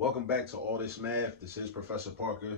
Welcome back to All This Math. This is Professor Parker,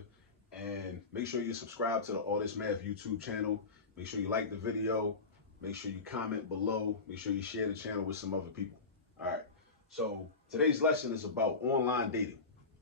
and make sure you subscribe to the All This Math YouTube channel. Make sure you like the video. Make sure you comment below. Make sure you share the channel with some other people. All right. So today's lesson is about online dating.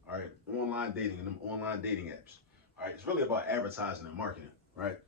All right, online dating and them online dating apps. All right, it's really about advertising and marketing, right?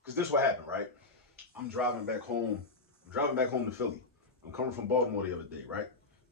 Because this is what happened, right? I'm driving back home. I'm driving back home to Philly. I'm coming from Baltimore the other day, right?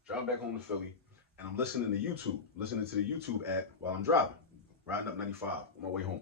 Driving back home to Philly, and I'm listening to the YouTube app while I'm driving, riding up 95 on my way home.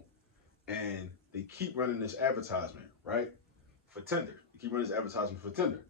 And they keep running this advertisement, right? For Tinder. They keep running this advertisement for Tinder.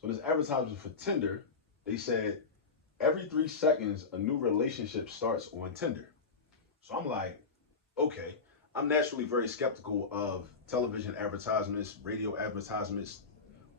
So this advertisement for Tinder, they said every 3 seconds a new relationship starts on Tinder. So I'm like, okay. I'm naturally very skeptical of television advertisements, radio advertisements,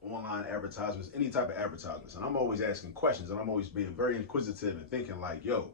online advertisements, any type of advertisements. And I'm always asking questions, and I'm always being very inquisitive and thinking like, yo,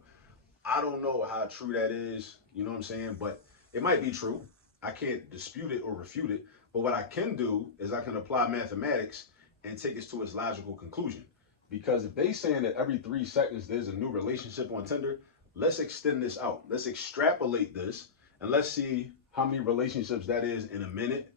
I don't know how true that is, you know what I'm saying? But it might be true. I can't dispute it or refute it. But what I can do is I can apply mathematics and take it to its logical conclusion. Because if they saying that every 3 seconds there's a new relationship on Tinder, let's extend this out. Let's extrapolate this, and let's see how many relationships that is in a minute,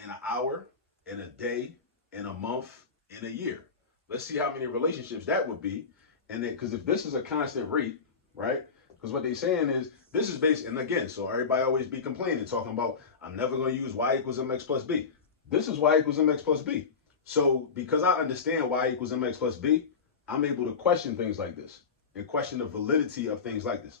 in an hour, in a day, in a month, in a year. Let's see how many relationships that would be. And then, because if this is a constant rate, right? Because what they're saying is, this is based, and again, so everybody always be complaining, talking about, I'm never going to use y equals mx plus b. This is y equals mx plus b. So because I understand y equals mx plus b, I'm able to question things like this and question the validity of things like this.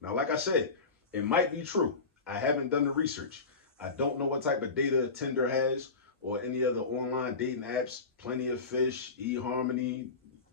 Now, like I said, it might be true. I haven't done the research. I don't know what type of data Tinder has or any other online dating apps, Plenty of Fish, eHarmony,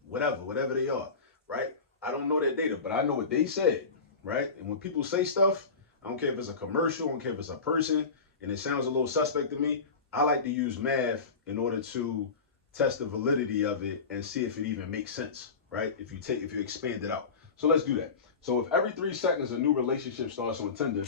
whatever they are, right? I don't know that data, but I know what they said, right? And when people say stuff, I don't care if it's a commercial, I don't care if it's a person, and it sounds a little suspect to me, I like to use math in order to test the validity of it and see if it even makes sense, right? If you expand it out. So let's do that. So if every 3 seconds a new relationship starts on Tinder,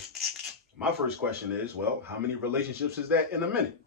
my first question is, well, how many relationships is that in a minute?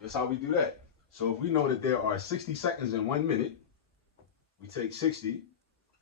That's how we do that. So if we know that there are 60 seconds in 1 minute, we take 60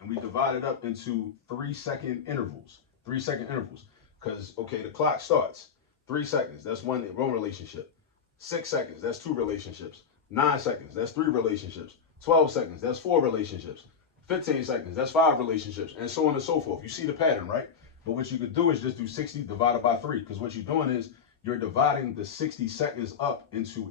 and we divide it up into 3-second intervals. 3-second intervals. Because, okay, the clock starts. 3 seconds, that's one relationship. 6 seconds, that's 2 relationships. 9 seconds, that's 3 relationships. 12 seconds, that's 4 relationships. 15 seconds, that's 5 relationships, and so on and so forth. You see the pattern, right? But what you could do is just do 60 divided by 3, because what you're doing is you're dividing the 60 seconds up into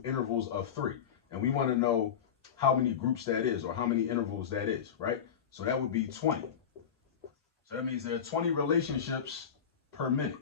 intervals of 3. And we want to know how many groups that is, or how many intervals that is, right? So that would be 20. So that means there are 20 relationships per minute.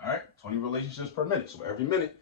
All right, 20 relationships per minute. So every minute,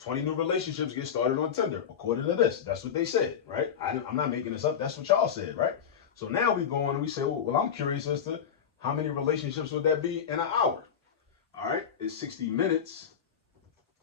20 new relationships get started on Tinder, according to this. That's what they said, right? I'm not making this up. That's what y'all said, right? So now we go on and we say, well, I'm curious as to how many relationships would that be in an hour? All right, it's 60 minutes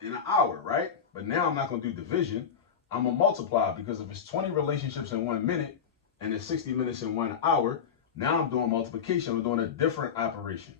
in an hour, right? But now I'm not going to do division. I'm going to multiply, because if it's 20 relationships in 1 minute and it's 60 minutes in 1 hour, now I'm doing multiplication. I'm doing a different operation.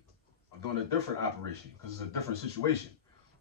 Because it's a different situation,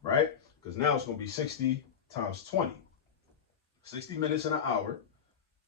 right? Because now it's going to be 60 times 20. 60 minutes in an hour,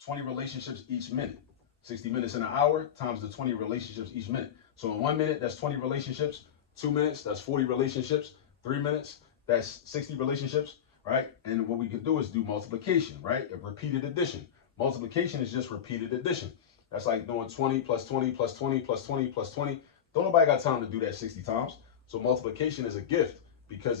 20 relationships each minute. 60 minutes in an hour times the 20 relationships each minute. So in 1 minute, that's 20 relationships. 2 minutes, that's 40 relationships. 3 minutes, that's 60 relationships, right? And what we can do is do multiplication, right? A repeated addition. Multiplication is just repeated addition. That's like doing 20 plus 20 plus 20 plus 20 plus 20. Don't nobody got time to do that 60 times. So multiplication is a gift, because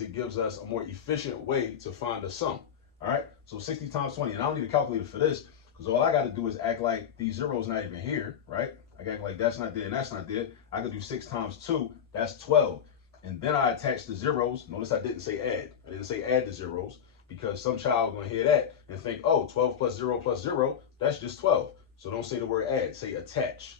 it gives us a more efficient way to find a sum. All right, so 60 times 20, and I don't need a calculator for this, because all I got to do is act like these zeros not even here, right? I got like that's not there and that's not there. I could do 6 times 2, that's 12. And then I attach the zeros. Notice I didn't say add. I didn't say add the zeros, because some child going to hear that and think, oh, 12 plus 0, that's just 12. So don't say the word add, say attach.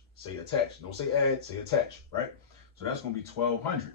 Say attach. Don't say add, say attach, right? So that's going to be 1,200.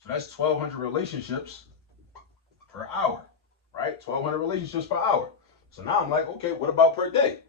So that's 1,200 relationships per hour, right? 1,200 relationships per hour. So now I'm like, okay, what about per day?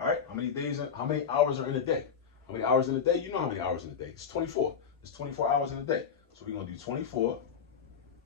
All right, how many hours are in a day? How many hours in a day? You know how many hours in a day. It's 24. It's 24 hours in a day. So we're going to do 24,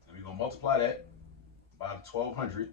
and we're going to multiply that by 1,200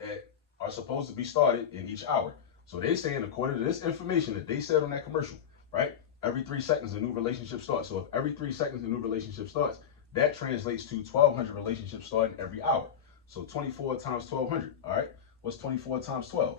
that are supposed to be started in each hour. So they're saying, according to this information that they said on that commercial, right? Every 3 seconds, a new relationship starts. So if every 3 seconds, a new relationship starts, that translates to 1,200 relationships starting every hour. So 24 times 1,200, all right? What's 24 times 12?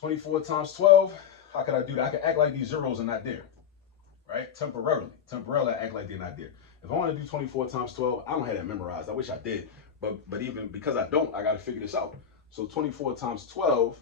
24 times 12, how could I do that? I could act like these zeros are not there, right? Temporarily, I act like they're not there. If I want to do 24 times 12, I don't have that memorized. I wish I did, but even because I don't, I got to figure this out. So 24 times 12,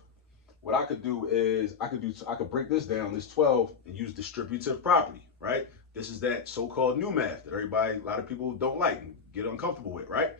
what I could do is I could break this down, this 12, and use distributive property, right? This is that so-called new math that a lot of people don't like and get uncomfortable with, right?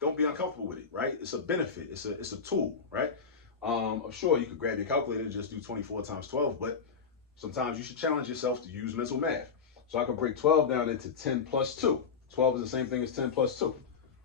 Don't be uncomfortable with it, right? It's a benefit. It's a tool, right? I'm sure you could grab your calculator and just do 24 times 12, but sometimes you should challenge yourself to use mental math. So I can break 12 down into 10 plus 2. 12 is the same thing as 10 plus 2,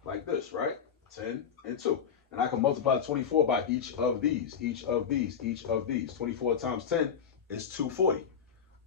like this, right? 10 and 2. And I can multiply 24 by each of these, each of these, each of these. 24 times 10 is 240.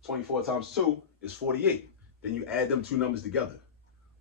24 times 2 is 48. Then you add them two numbers together.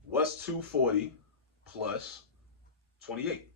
What's 240 plus 28?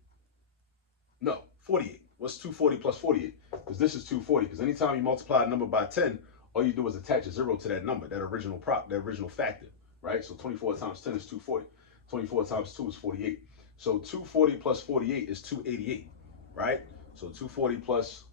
No, 48. What's 240 plus 48? Because this is 240. Because anytime you multiply a number by 10, all you do is attach a 0 to that number, that original factor, right? So 24 times 10 is 240. 24 times 2 is 48. So 240 plus 48 is 288, right? So 240 plus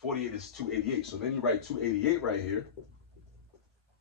48 is 288. So then you write 288 right here,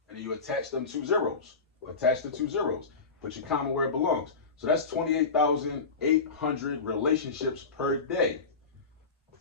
and then you attach them two zeros. Attach the two zeros. Put your comma where it belongs. So that's 28,800 relationships per day.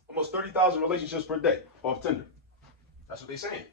Almost 30,000 relationships per day off Tinder. That's what they saying.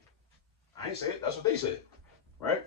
I ain't say it. That's what they said, right?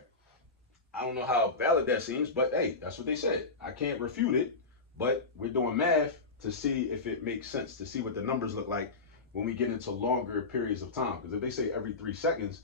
I don't know how valid that seems, but hey, that's what they said. I can't refute it, but we're doing math to see if it makes sense, to see what the numbers look like when we get into longer periods of time. Because if they say every 3 seconds,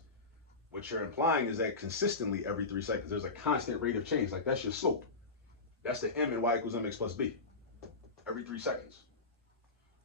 what you're implying is that consistently every 3 seconds, there's a constant rate of change. Like that's your slope. That's the m in y equals mx plus b. Every 3 seconds.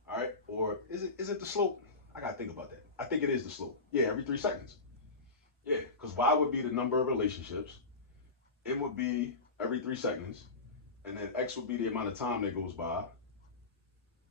All right? Or is it the slope? I got to think about that. I think it is the slope. Yeah, every 3 seconds. Yeah, because y would be the number of relationships. M would be every 3 seconds. And then x would be the amount of time that goes by.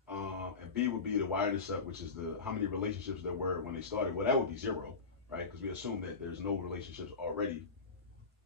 And b would be the y-intercept, which is how many relationships there were when they started. Well, that would be 0, right? Because we assume that there's no relationships already.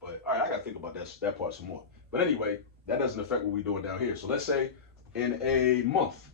But all right, I got to think about that part some more. But anyway, that doesn't affect what we're doing down here. So let's say in a month,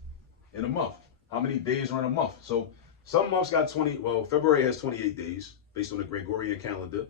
how many days are in a month? So some months got February has 28 days based on the Gregorian calendar.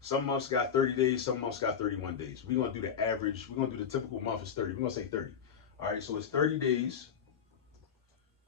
Some months got 30 days, some months got 31 days. We're going to do the average. We're going to do the typical month is 30. We're going to say 30. All right, so it's 30 days,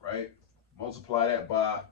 right? Multiply that by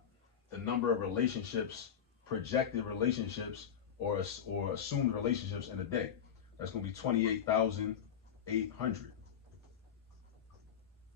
the number of relationships, projected relationships, or assumed relationships in a day. That's going to be 28,800.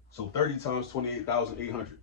So 30 times 28,800.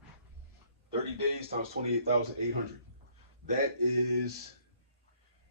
30 days times 28,800. That is,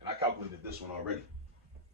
and I calculated this one already.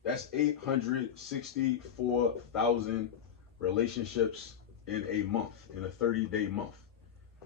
That's 864,000 relationships in a month, in a 30-day month.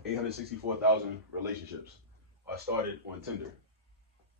864,000 relationships are started on Tinder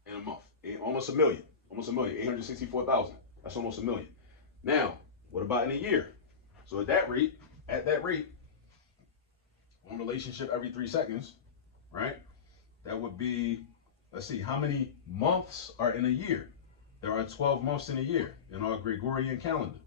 in a month. Almost a million. 864,000. That's almost a million. Now, what about in a year? So at that rate, one relationship every 3 seconds, right? That would be, let's see, how many months are in a year? There are 12 months in a year in our Gregorian calendar.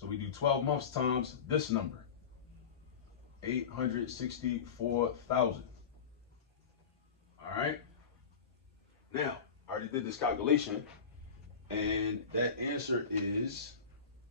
So we do 12 months times this number, 864,000. All right. Now, I already did this calculation, and that answer is,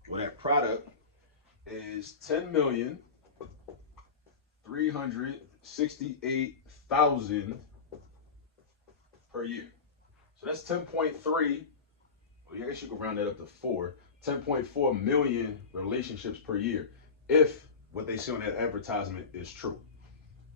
well, that product is 10,368,000 per year. So that's 10.3. Well, I guess you could round that up to 10.4 million relationships per year, if what they see on that advertisement is true.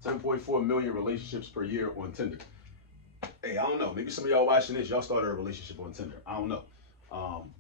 10.4 million relationships per year on Tinder. Hey, I don't know. Maybe some of y'all watching this, y'all started a relationship on Tinder. I don't know.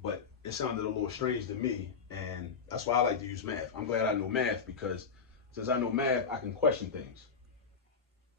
But it sounded a little strange to me, and that's why I like to use math. I'm glad I know math, because since I know math, I can question things.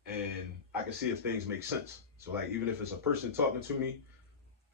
And I can see if things make sense. So like, even if it's a person talking to me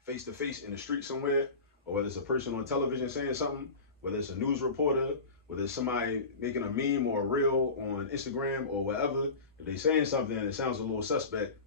face to face in the street somewhere, or whether it's a person on television saying something, whether it's a news reporter, whether it's somebody making a meme or a reel on Instagram or whatever, if they're saying something and it sounds a little suspect,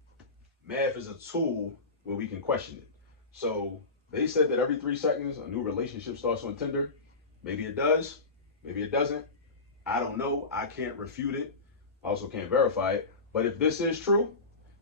math is a tool where we can question it. So they said that every 3 seconds a new relationship starts on Tinder. Maybe it does, maybe it doesn't. I don't know. I can't refute it. I also can't verify it. But if this is true,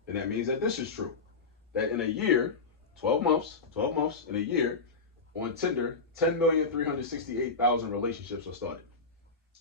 then that means that this is true. That in a year, 12 months in a year, on Tinder, 10,368,000 relationships are started.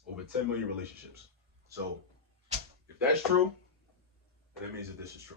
Over 10 million relationships. So if that's true, then that means that this is true.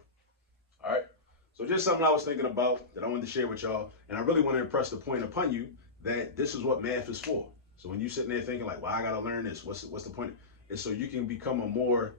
All right. So just something I was thinking about that I wanted to share with y'all. And I really want to impress the point upon you that this is what math is for. So when you're sitting there thinking like, well, I got to learn this. What's the point? It's so you can become a more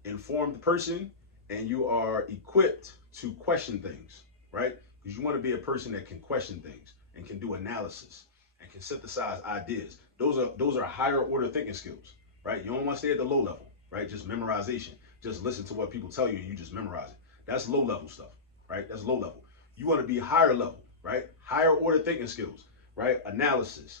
informed person and you are equipped to question things, right? Because you want to be a person that can question things and can do analysis and can synthesize ideas. Those are higher order thinking skills, right? You don't want to stay at the low level, right? Just memorization. Just listen to what people tell you and you just memorize it. That's low level stuff, right? That's low level. You want to be higher level, right? Higher order thinking skills, right? Analysis,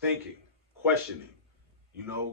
thinking, questioning,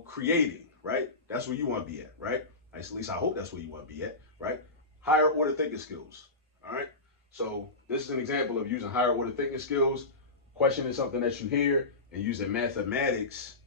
creating, right? That's where you want to be at, right? At least I hope that's where you want to be at, right? Higher order thinking skills, all right? So this is an example of using higher order thinking skills, questioning something that you hear, and using mathematics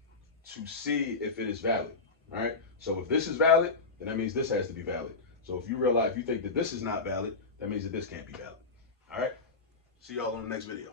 to see if it is valid, all right? So if this is valid, then that means this has to be valid. So if you think that this is not valid, that means that this can't be valid, all right? See y'all on the next video.